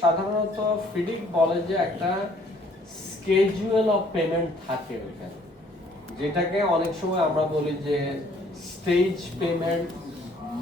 সাধারণত ফিডিক বলে যে একটা স্কেজুয়াল অফ পেমেন্ট থাকে ওখানে, যেটাকে অনেক সময় আমরা বলি যে স্টেজ পেমেন্ট,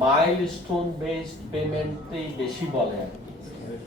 মাইলস্টোন বেসড পেমেন্টই বেশি বলে আর কি।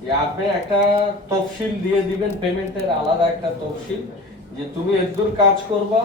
যে আপনি একটা তফসিল দিয়ে দিবেন, পেমেন্টের আলাদা একটা তফসিল, যে তুমি এতদূর কাজ করবা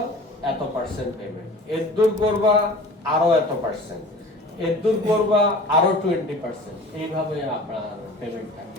এত পার্সেন্ট পেমেন্ট, এতদূর করবা আরো এত পার্সেন্ট, এতদূর করবা আরো 20%, এইভাবে আপনার পেমেন্ট থাকে।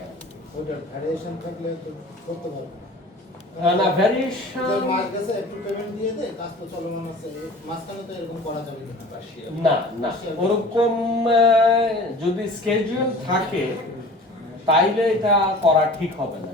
ওটার ভ্যারিয়েশন থাকলে তো করতে পারবে না ভ্যারিয়েশন মাস গেছে একটু পেমেন্ট দিয়ে দে, কাজ তো চলমান আছে, মাঝখানে তো এরকম করা যাবে কিনা? না না, ওরকম যদি স্কেজুয়াল থাকে তাইলে এটা করা ঠিক হবে না,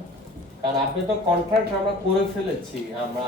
কারণ আপনি তো কন্ট্রাক্ট আমরা করে ফেলেছি, আমরা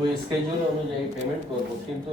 ওই স্কেজুয়াল অনুযায়ী পেমেন্ট করব, কিন্তু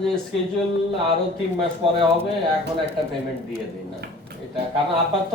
যে স্কেজুয়াল আরো 3 মাস পরে হবে, এখন একটা পেমেন্ট দিয়ে দিই না, এটা কারণ আপাতত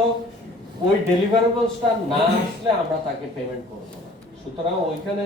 ওই ডেলিভারেবলসটা না আসলে আমরা তাকে পেমেন্ট করব না। সুতরাং ওইখানে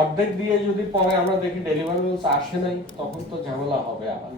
অর্ধেক দিয়ে যদি পরে আমরা দেখি ডেলিভারেবলস আসে নাই, তখন তো ঝামেলা হবে আবার।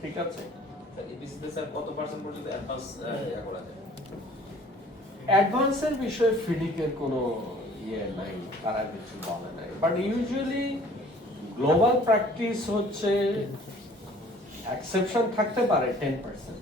ঠিক আছে, ইপিসিতে স্যার কত পার্সেন্ট পর্যন্ত অ্যাডভান্স করা যায়? অ্যাডভান্সের বিষয়ে ফিডিকের কোনো ইয়ে নাই, তারা কিছু বলে নাই, বাট ইউজুয়ালি গ্লোবাল প্র্যাকটিস হচ্ছে এক্সেপশন থাকতে পারে 10%,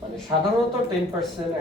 মানে সাধারণত 10%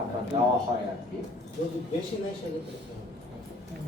আপনার দেওয়া হয় আর কি। যদি বেশি নেয় সেক্ষেত্রে কি হবে?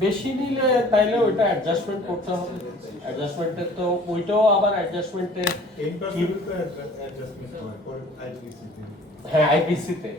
বেশি নিলে তাইলে ওইটা অ্যাডজাস্টমেন্ট করতে হবে, অ্যাডজাস্টমেন্টের তো ওইটাও আবার অ্যাডজাস্টমেন্টের হ্যাঁ আইপিসি তে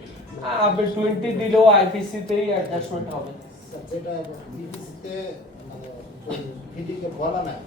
আপনি 20 দিলেও আইপিসি তেই অ্যাডজাস্টমেন্ট হবে। যেটা বিপিসিতে মানে ভিডিকে বলা নাই,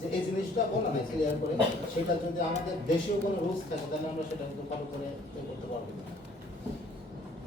যে এই জিনিসটা বলা নাই ক্লিয়ার করে, সেটা যদি আমাদের দেশীয় কোনো রুলস থাকে তাহলে আমরা সেটা কিন্তু ফলো করে করতে পারবো না।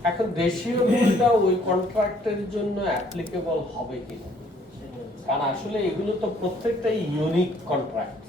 এখন দেশীয় রুলটা ওই কন্ট্রাক্টের জন্য অ্যাপ্লিকেবল হবে কিনা, কারণ আসলে এগুলো তো প্রত্যেকটাই ইউনিক কন্ট্রাক্ট।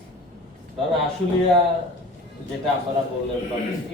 ধরেন আশুলিয়া যেটা আপনারা বললেন,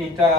এটা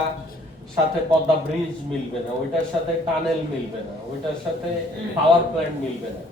সাথে পদ্মা ব্রিজ মিলবে না, ওইটার সাথে টানেল মিলবে না, ওইটার সাথে পাওয়ার প্ল্যান্ট মিলবে না,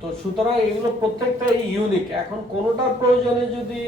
তো সুতরাং এগুলো প্রত্যেকটাই ইউনিক। এখন কোনোটার প্রয়োজনে যদি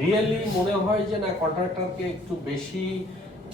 রিয়েলি মনে হয় যে না কন্ট্রাক্টরকে একটু বেশি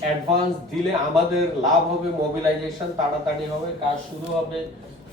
অ্যাডভান্স দিলে আমাদের লাভ হবে, মোবিলাইজেশন তাড়াতাড়ি হবে, কাজ শুরু হবে,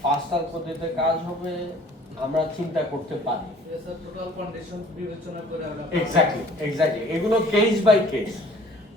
ফাস্টার পদ্ধতিতে কাজ হবে, আমরা চিন্তা করতে পারি। টোটাল কন্ডিশন বিবেচনা করে আমরা এক্স্যাক্টলি এগুলো কেস বাই কেস।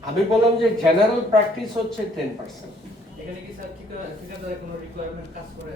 আমি বললাম যে জেনারেল প্র্যাকটিস হচ্ছে 10%। এখানে কি স্যার ঠিকাদারের কোনো রিকোয়ারমেন্ট কাজ করে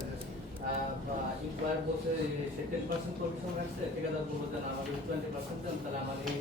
বা ইমপ্লয়ার বলছে সে 10% কমিশন রাখছে, ঠিকাদার বলল যে না আমাদের 20% দেন, তাহলে আমার এই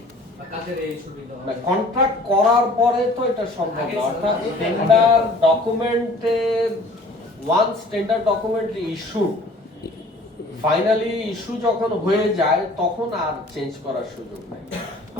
কাজের এই সুবিধা হবে। কন্ট্রাক্ট করার পরে তো এটা সম্ভব না, অর্থাৎ টেন্ডার ডকুমেন্টে once tender document issue, finally issue যখন হয়ে যায় তখন আর চেঞ্জ করার সুযোগ নেই।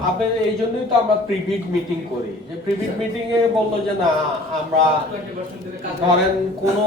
আপনি এই জন্যই তো আমরা প্রিবিড মিটিং করি, যে প্রিবিড মিটিং এ বললো যে না আমরা ধরেন কোন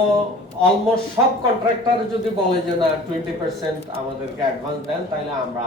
অলমোস্ট সব কন্ট্রাক্টর যদি বলে যে না 20% আমাদেরকে অ্যাডভান্স দেন, তাহলে আমরা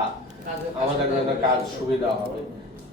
আমাদের জন্য কাজ সুবিধা হবে।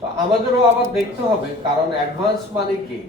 তো আমাদেরও আবার দেখতে হবে, কারণ অ্যাডভান্স মানে কি,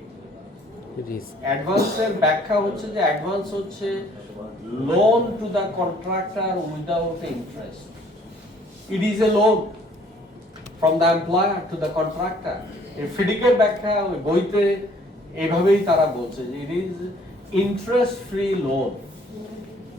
অ্যাডভান্সের ব্যাখ্যা হচ্ছে যে অ্যাডভান্স হচ্ছে loan to the contractor without interest. It is a loan from the employer to the contractor. এই ফিডিকের ব্যাখ্যা ওই বইতে এইভাবেই তারা বলছে যে it is interest free loan।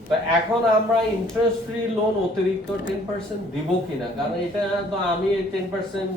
তো এখন আমরা ইন্টারেস্ট ফ্রি লোন অতিরিক্ত 10% দিব কিনা, কারণ এটা তো আমি 10%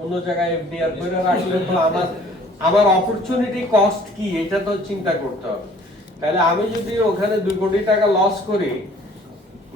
অন্য জায়গায় এফডিআর করে রাখলে তো আমার অপরচুনিটি কস্ট কি এটা তো চিন্তা করতে হবে। তাহলে আমি যদি ওখানে 2 কোটি টাকা লস করি,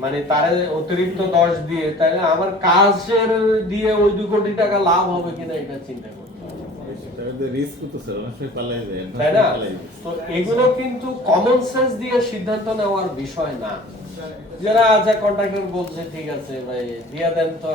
মানে তারে অতিরিক্ত 10 দিয়ে, তাহলে আমার কাজের দিয়ে ওই 2 কোটি টাকা লাভ হবে কিনা এটা চিন্তা করতে হবে, তাই না? তো এগুলো কিন্তু কমন সেন্স দিয়ে সিদ্ধান্ত নেওয়ার বিষয় না। যারা আজ কন্ট্রাক্টর বলছে ঠিক আছে ভাই দিয়া দেন, তো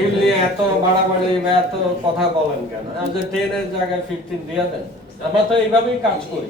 এইগুলি এত বাড়াবাড়ি এত কথা বলেন কেন, যে 10 এর জায়গায় 15 দিয়া দেন, আমরা তো এইভাবেই কাজ করি।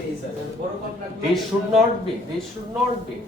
This should not be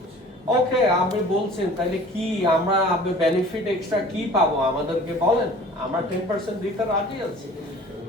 ওকে। আপনি বলছেন তাহলে কি আমরা বেনিফিট এক্সট্রা কি পাবো আমাদেরকে বলেন, আমরা 10% দিতে রাজি আছি,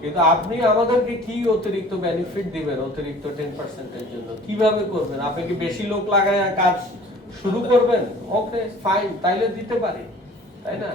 কিন্তু আপনি আমাদেরকে কি অতিরিক্ত বেনিফিট দিবেন অতিরিক্ত 10% এর জন্য, কিভাবে করবেন? আপনি কি বেশি লোক লাগায় কাজ শুরু করবেন? ওকে ফাইন, তাইলে দিতে পারি, তাই না?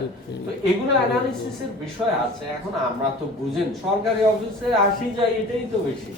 তো এগুলো অ্যানালিসিসের বিষয় আছে। এখন আমরা তো বুঝেন সরকারি অফিসে আসি যাই এটাই তো বেশি,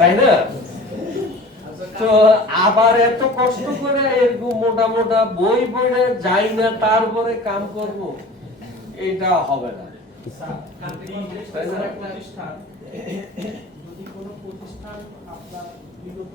তাই না? তো আবার এত কষ্ট করে এরকম মোটা মোটা বই পড়ে যাই না তারপরে কাম করব, এটা হবে না। তাই না? প্রতিষ্ঠান, যদি কোনো প্রতিষ্ঠান আপনার বিগত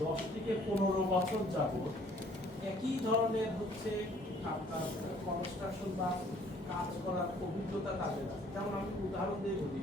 10 থেকে 15 বছর যাবত একই ধরনের হচ্ছে আপনার কনস্ট্রাকশন বা কাজ করার অভিজ্ঞতা তাদের আছে, যেমন আমি উদাহরণ দিয়ে বলি,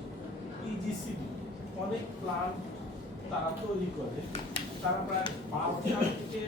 ইজিসিবি অনেক প্ল্যান তারা তৈরি করে, তারা প্রায় 12 সাল থেকে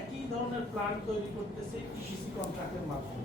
একই ধরনের প্ল্যান তৈরি করতেছে ইপিসি কন্ট্রাক্টের মাধ্যমে।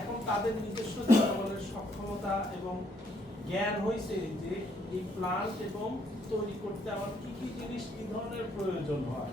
এখন তাদের নিজস্ব জনবলের সক্ষমতা এবং জ্ঞান হয়েছে যে এই প্লান্ট এবং তৈরি করতে আমার কি কি জিনিস কি ধরনের প্রয়োজন হয়।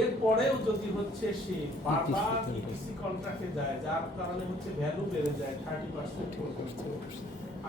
এরপরেও যদি হচ্ছে সে বারবার ইপিসি কন্ট্রাক্টে যায়, যার কারণে হচ্ছে ভ্যালু বেড়ে যায় 30% পর্যন্ত,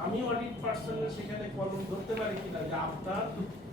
আমি অডিট পার্সনের সেখানে কলম ধরতে পারি কিনা যে আপনার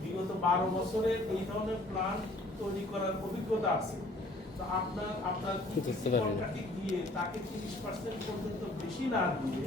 বিগত 12 বছরের এই ধরনের প্ল্যান তৈরি করার অভিজ্ঞতা আছে, তো আপনার ইপিসি কন্ট্রাক্টে গিয়ে তাকে 30% পর্যন্ত বেশি না দিয়ে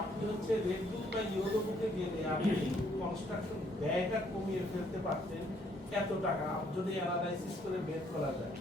আপনি হচ্ছে রেড বুক বা ইউরো বুকে গেলে আপনি কনস্ট্রাকশন ব্যয়টা কমিয়ে ফেলতে পারতেন এত টাকা, যদি অ্যানালাইসিস করে বের করা যায়।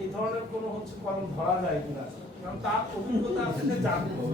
এই ধরনের কোনো হচ্ছে কলম ধরা যায় কিনা, কারণ তার অভিজ্ঞতা থেকে জানবো।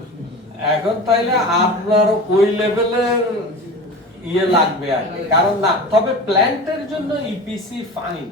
এখন তাইলে আপনার ওই লেভেলের ইয়ে লাগবে আর কি। কারণ না, তবে প্ল্যান্টের জন্য ইপিসি ফাইন,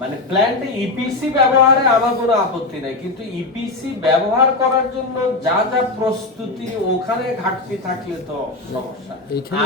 মানে প্ল্যান্টে ইপিসি ব্যবহারে আমার কোনো আপত্তি নাই, কিন্তু ইপিসি ব্যবহার করার জন্য যা যা প্রস্তুতি ওখানে ঘাটতি থাকলে তো সমস্যা।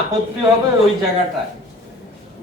আপত্তি হবে ওই জায়গাটায়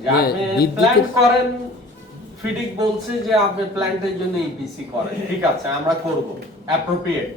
যে আপনি প্ল্যান্ট করেন, ফিডিক বলছে যে আপনি প্ল্যান্টের জন্য ইপিসি করেন, ঠিক আছে আমরা করব অ্যাপ্রোপ্রিয়েট,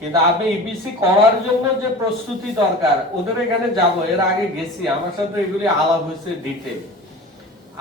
কিন্তু আপনি ইপিসি করার জন্য যে প্রস্তুতি দরকার ওদের এখানে যাব, এর আগে গেছি, আমার সাথে এগুলি আলাপ হয়েছে ডিটেইল।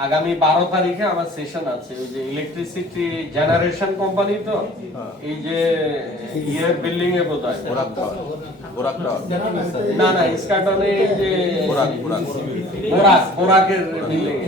আগামী 12 তারিখে আমার সেশন আছে, ওই যে ইলেকট্রিসিটি জেনারেশন কোম্পানি, তো এই যে ইয়ের বিল্ডিং এ বোধহয় না না ইস্কাটনে এই যে বোরাকের বিল্ডিং এ,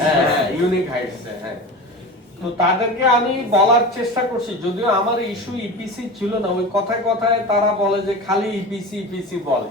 হ্যাঁ হ্যাঁ ইউনিক হাইটস, হ্যাঁ। তো তাদেরকে আমি বলার চেষ্টা করছি, যদিও আমার ইস্যু ইপিসি ছিল না, ওই কথায় কথায় তারা বলে যে খালি ইপিসি ইপিসি বলে।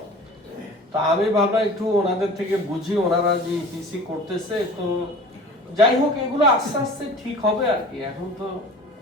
তো আমি ভাবলাম একটু ওনাদের থেকে বুঝি, ওনারা যে ইপিসি করতেছে, তো যাই হোক এগুলো আস্তে আস্তে ঠিক হবে আর কি। এখন তো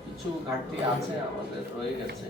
কিছু ঘাটতি আছে আমাদের, রয়ে গেছে।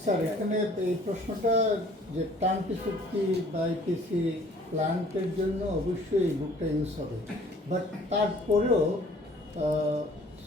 স্যার এখানে এই প্রশ্নটা যে টার্নটি চুক্তি বা আইপিসি প্ল্যান্টের জন্য অবশ্যই এই বুকটা ইউজ হবে, বাট তারপরেও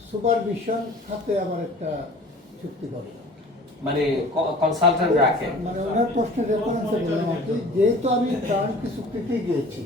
সুপারভিশন সাথে আবার একটা চুক্তি করে, মানে কনসালটেন্ট রাখে, মানে ওনার প্রশ্নের রেফারেন্সে বললাম আর কি, যেহেতু আমি টার্নটি চুক্তিতে গিয়েছি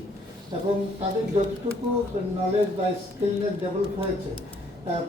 এবং তাদের যতটুকু নলেজ বা স্কিলনেস ডেভেলপ হয়েছে,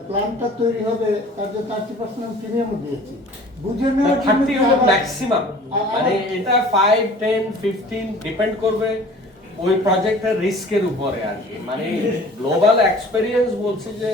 প্ল্যানটা তৈরি হবে তার জন্য 30% প্রিমিয়াম দিয়েছি, বুঝে নেওয়ার জন্য 30 হলো ম্যাক্সিমাম, মানে এটা 5, 10, 15 ডিপেন্ড করবে ওই প্রজেক্টের রিস্কের উপরে আর কি। মানে গ্লোবাল এক্সপেরিয়েন্স বলছে যে,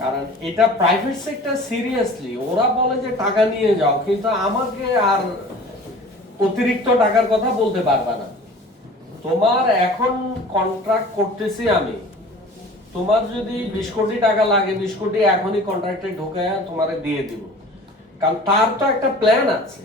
কারণ এটা প্রাইভেট সেক্টর সিরিয়াসলি ওরা বলে যে টাকা নিয়ে যাও, কিন্তু আমাকে আর অতিরিক্ত টাকার কথা বলতে পারবা না। তোমার এখন কন্ট্রাক্ট করতেছি আমি, তোমার যদি 20 কোটি টাকা লাগে, 20 কোটি এখনই কন্ট্রাক্টে ঢোকায় তোমারে দিয়ে দিব, কারণ তার তো একটা প্ল্যান আছে।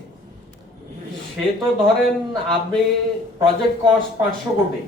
সে তো ধরেন আপনি প্রজেক্ট কস্ট 500 কোটি,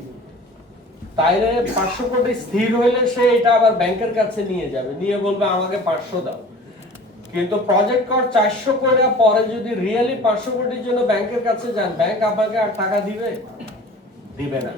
তাইলে 500 কোটি স্থির হইলে সে এটা আবার ব্যাংকের কাছে নিয়ে যাবে, নিয়ে বলবে আমাকে 500 দাও। কিন্তু প্রজেক্ট কস্ট 400 করে পরে যদি রিয়েলি 500 কোটির জন্য ব্যাংকের কাছে যান, ব্যাংক আপনাকে আর টাকা দিবে না।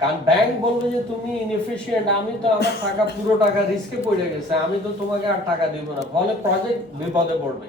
কারণ ব্যাংক বলবে যে তুমি ইনএফিশিয়েন্ট, আমি তো আমার টাকা পুরো টাকা রিস্কে পড়ে গেছে, আমি তো তোমাকে আর টাকা দিব না, ফলে প্রজেক্ট বিপদে পড়বে।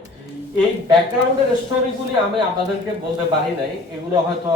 এই ব্যাকগ্রাউন্ডের স্টোরিগুলি আমি আপনাদেরকে বলতে পারি নাই, এগুলো হয়তো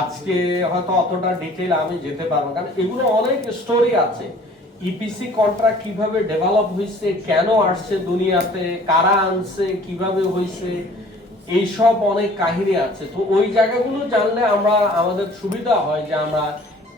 আজকে হয়তো অতটা ডিটেইল আমি যেতে পারবো, কারণ এগুলো অনেক স্টোরি আছে। ইপিসি কন্ট্রাক্ট কিভাবে ডেভেলপ হয়েছে, কেন আসছে দুনিয়াতে, কারা আনছে, কিভাবে হয়েছে, এইসব অনেক কাহিনী আছে। তো ওই জায়গাগুলো জানলে আমাদের সুবিধা হয় যে আমরা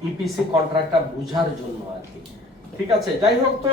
ইপিসি কন্ট্রাক্টটা বুঝার জন্য আর কি। ঠিক আছে, যাই হোক, তো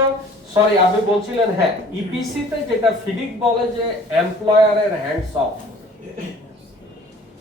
সরি আপনি বলছিলেন, হ্যাঁ ইপিসি তে যেটা ফিডিক বলে যে এমপ্লয়ারের হ্যান্ডস অফ,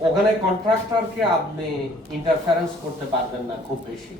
ওখানে কন্ট্রাক্টরকে আপনি ইন্টারফারেন্স করতে পারবেন না খুব বেশি।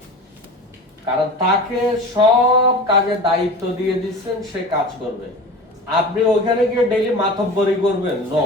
কারণ তাকে সব কাজের দায়িত্ব দিয়ে দিচ্ছেন, সে কাজ করবে। আপনি ওইখানে গিয়ে ডেইলি মাতব্বরি করবেন? No,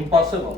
impossible.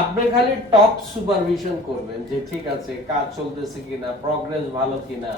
আপনি খালি টপ সুপারভিশন করবেন যে ঠিক আছে কাজ চলতেছে কিনা, প্রগ্রেস ভালো কিনা,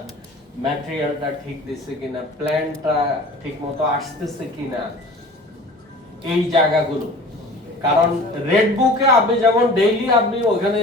ম্যাটেরিয়ালটা ঠিক দিচ্ছে কিনা, প্ল্যানটা ঠিক মতো আসতেছে কিনা, এই জায়গাগুলো। কারণ রেড বুকে আপনি যেমন ডেইলি আপনি ওখানে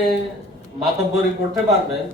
মাতব্বরি করতে পারবেন,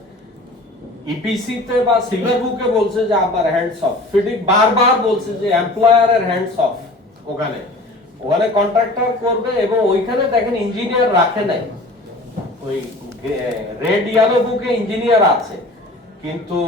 ইপিসি তে বা সিলভার বুকে বলছে যে আপনার হ্যান্ডস অফ। ফিডিক বারবার বলছে যে এমপ্লয়ারের হ্যান্ডস অফ। ওখানে কন্ট্রাক্টর করবে, এবং ওইখানে দেখেন ইঞ্জিনিয়ার রাখে নাই। ওই রেড ইয়েলো বুকে ইঞ্জিনিয়ার আছে, কিন্তু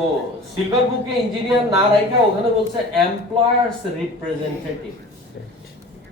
সিলভার বুকে ইঞ্জিনিয়ার না রাখা ওখানে বলছে এমপ্লয়ার্স রিপ্রেজেন্টেটিভ।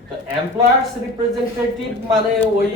তো এমপ্লয়ার্স রিপ্রেজেন্টেটিভ মানে ওই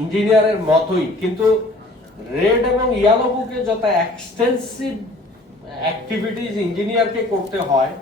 ইঞ্জিনিয়ারের মতোই, কিন্তু রেড এবং ইয়েলো বুকে যত এক্সটেন্সিভ অ্যাক্টিভিটিজ ইঞ্জিনিয়ারকে করতে হয়,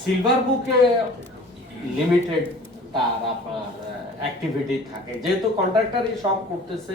সিলভার বুকে লিমিটেড তার আপনার অ্যাক্টিভিটি থাকে, যেহেতু কন্ট্রাক্টরই সব করতেছে।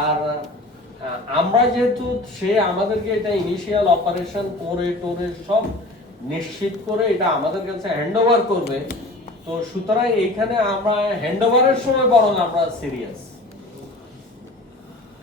আর আমরা যেহেতু সে আমাদেরকে এটা ইনিশিয়াল অপারেশন করে টোরে সব নিশ্চিত করে এটা আমাদের কাছে হ্যান্ড ওভার করবে, তো সুতরাং এইখানে আমরা হ্যান্ড ওভারের সময় বরং আমরা সিরিয়াস।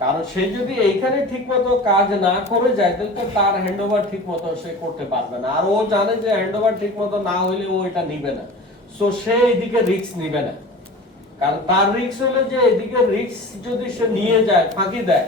কারণ সে যদি এইখানে ঠিকমতো কাজ না করে যায়, তাহলে তো তার হ্যান্ড ওভার ঠিক মতো সে করতে পারবে না। আর ও জানে যে হ্যান্ড ওভার ঠিক মতো না হইলে ও এটা নিবে না, সো সে এইদিকে রিস্ক নিবে না। কারণ তার রিস্ক হলে যে এদিকে রিস্ক যদি সে নিয়ে যায়, ফাঁকি দেয়,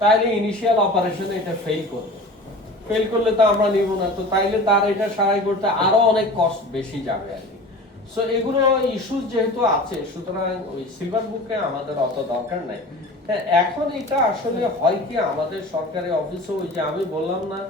তাহলে ইনিশিয়াল অপারেশনে এটা ফেল করবে। ফেল করলে তো আমরা নিব না, তো তাইলে তার এটা সারাই করতে আরো অনেক কস্ট বেশি যাবে আর কি। সো এগুলো ইস্যুস যেহেতু আছে, সুতরাং ওই সিলভার বুকে আমাদের অত দরকার নাই। হ্যাঁ, এখন এটা আসলে হয় কি আমাদের সরকারি অফিসে ওই যে আমি বললাম না,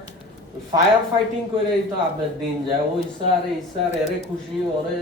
ফায়ার ফাইটিং করেই তো আপনার দিন যায়। ওই স্যার এই স্যার, এরে খুশি, ওরে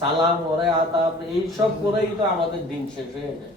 সালাম, ওরে আদাব, এইসব করেই তো আমাদের দিন শেষ হয়ে যায়।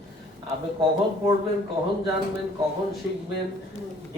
আপনি কখন পড়বেন, কখন জানবেন, কখন শিখবেন,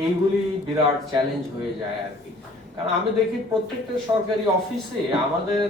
এইগুলি বিরাট চ্যালেঞ্জ হয়ে যায় আর কি। কারণ আমি দেখি প্রত্যেকটা সরকারি অফিসে আমাদের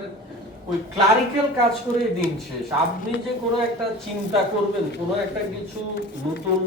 ওই ক্লারিক্যাল কাজ করে দিন শেষ। আপনি যে কোনো একটা চিন্তা করবেন, কোনো একটা কিছু নতুন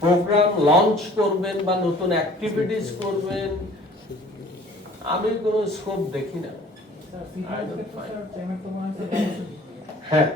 প্রোগ্রাম লঞ্চ করবেন বা নতুন অ্যাক্টিভিটিস করবেন, আমি কোনো স্কোপ দেখি না। হ্যাঁ,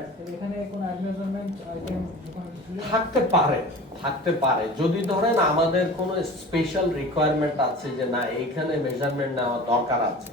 থাকতে পারে যদি ধরেন আমাদের কোনো স্পেশাল রিকোয়ারমেন্ট আছে যে না এখানে মেজারমেন্ট নেওয়া দরকার আছে,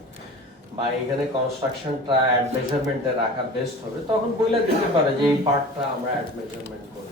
বা এখানে কনস্ট্রাকশনটা অ্যাড মেজারমেন্টে রাখা বেস্ট হবে, তখন বইলা দিতে পারে যে এই পার্টটা আমরা অ্যাড মেজারমেন্ট করি।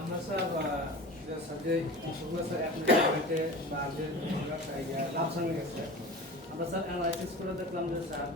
আমরা স্যার যে অংশগুলো স্যার অ্যাপ্লিকেশনে বা যে লাভসান গেছে, আমরা স্যার অ্যানালাইসিস করে দেখলাম যে স্যার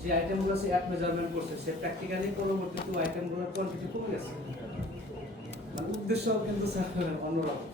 যে আইটেমগুলো সে অ্যাড মেজারমেন্ট করছে, সে প্র্যাকটিক্যালি পরবর্তীতে আইটেমগুলোর কোয়ান্টিটি কমে গেছে। মানে উদ্দেশ্য কিন্তু স্যার অন্যরকম।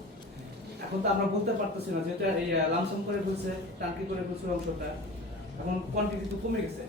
এখন তো আমরা বলতে পারতেছি না, যেটা এই লামসাম করে ফেলছে, টাঙ্কি করে ফেলছে অংশটা, এখন কোয়ান্টিটি তো কমে গেছে।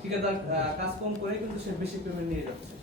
ঠিকাদার কাজ কম করে কিন্তু সে বেশি পেমেন্ট নিয়ে যাচ্ছে।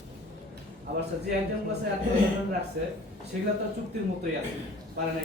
আবার স্যার যে আইটেমগুলো স্যার অ্যাড মেজারমেন্ট রাখছে, সেগুলো তো চুক্তির মতোই আছে, পারে না।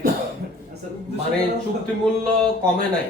স্যার মানে চুক্তি মূল্য কমে নাই,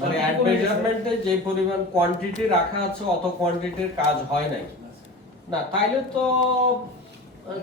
মানে অ্যাড মেজারমেন্টে যে পরিমাণ কোয়ান্টিটি রাখা আছে অত কোয়ান্টিটির কাজ হয় নাই না, তাইলে তো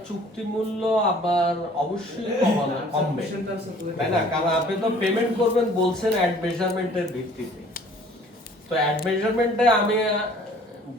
চুক্তি মূল্য আবার অবশ্যই কমবে, তাই না? কারণ আপনি তো পেমেন্ট করবেন বলছেন অ্যাড মেজারমেন্টের ভিত্তিতে। তো অ্যাড মেজারমেন্টে আমি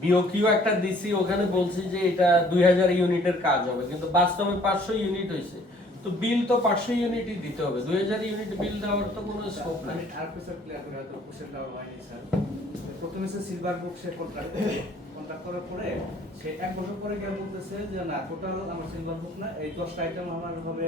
বিওকিউ একটা দিছি, ওখানে বলছি যে এটা 2000 ইউনিটের কাজ হবে, কিন্তু বাস্তবে 500 ইউনিট হয়েছে, তো বিল তো 500 ইউনিটই দিতে হবে। 2000 ইউনিট বিল দেওয়ার তো কোনো স্কোপ নাই। আর কিছু ক্লিয়ার করে তো কোশ্চেনটা হয়নি স্যার। প্রথমে সে সিলভার বুক সে কন্ট্রাক্ট করার পরে সে 1 বছর পরে গিয়ে বলতেছে যে না টোটাল আমার সিলভার বুক না, এই 10টা আইটেম আমার হবে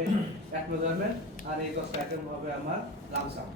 এক মেজারমেন্ট, আর এই 10টা আইটেম হবে আমার লামসাম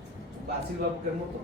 বা সিলভার বুকের মতো।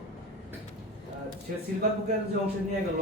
সে সিলভার বুকের যে অংশ নিয়ে গেল,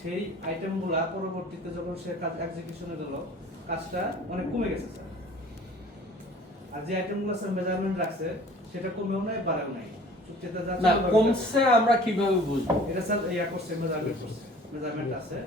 সেই আইটেমগুলা পরবর্তীতে যখন সে কাজ এক্সিকিউশনে গেল, কাজটা অনেক কমে গেছে স্যার। আর যে আইটেমগুলো স্যার মেজারমেন্ট রাখছে, সেটা কমেও নাই বাড়েও নাই, চুক্তিতে যা না কমছে আমরা কিভাবে বুঝবো? এটা স্যার ইয়া করছে, মেজারমেন্ট আছে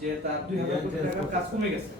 যে তার 2000 কোটি টাকার কাজ কমে গেছে।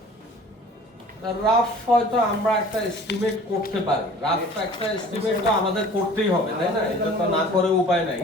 রাফ হয়তো আমরা একটা এস্টিমেট করতে পারি, রাফ একটা এস্টিমেট তো আমাদের করতেই হবে, তাই না? এটা তো না করে উপায় নাই।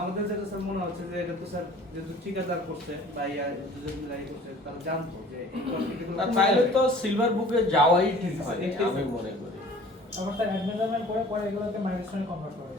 আমাদের যেটা স্যার মনে হচ্ছে যে এটা তো স্যার যেহেতু ঠিকাদার করছে বা ইয়া দুজন মিলাই করছে, তারা জানতো যে এই কোয়ান্টিটিগুলো তাইলে তো সিলভার বুকে যাওয়াই ঠিক হয় আমি মনে করি। তারপর স্যার অ্যাড মেজারমেন্ট করে পরে এগুলোকে মাইলস্টোনে কনভার্ট করে।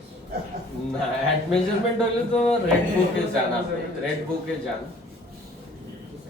না, অ্যাড মেজারমেন্ট হইলে তো রেড বুকে জানা, রেড বুকে যান,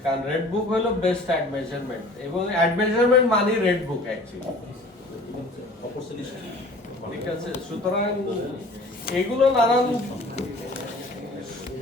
কারণ রেড বুক হলো বেস্ট অ্যাড মেজারমেন্ট, এবং অ্যাড মেজারমেন্ট মানে রেড বুক অ্যাকচুয়ালি। ঠিক আছে, সুতরাং এগুলো নানান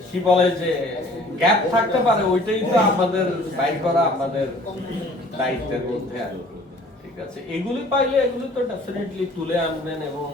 কি বলে যে গ্যাপ থাকতে পারে, ওইটাই তো আমাদের বাইর করা আমাদের দায়িত্বের মধ্যে আছে। ঠিক আছে, এগুলি পাইলে এগুলি তো ডেফিনেটলি তুলে আনবেন, এবং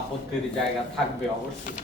আপত্তির জায়গা থাকবে অবশ্যই।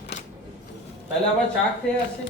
তাহলে আমরা চা খেয়ে আসি।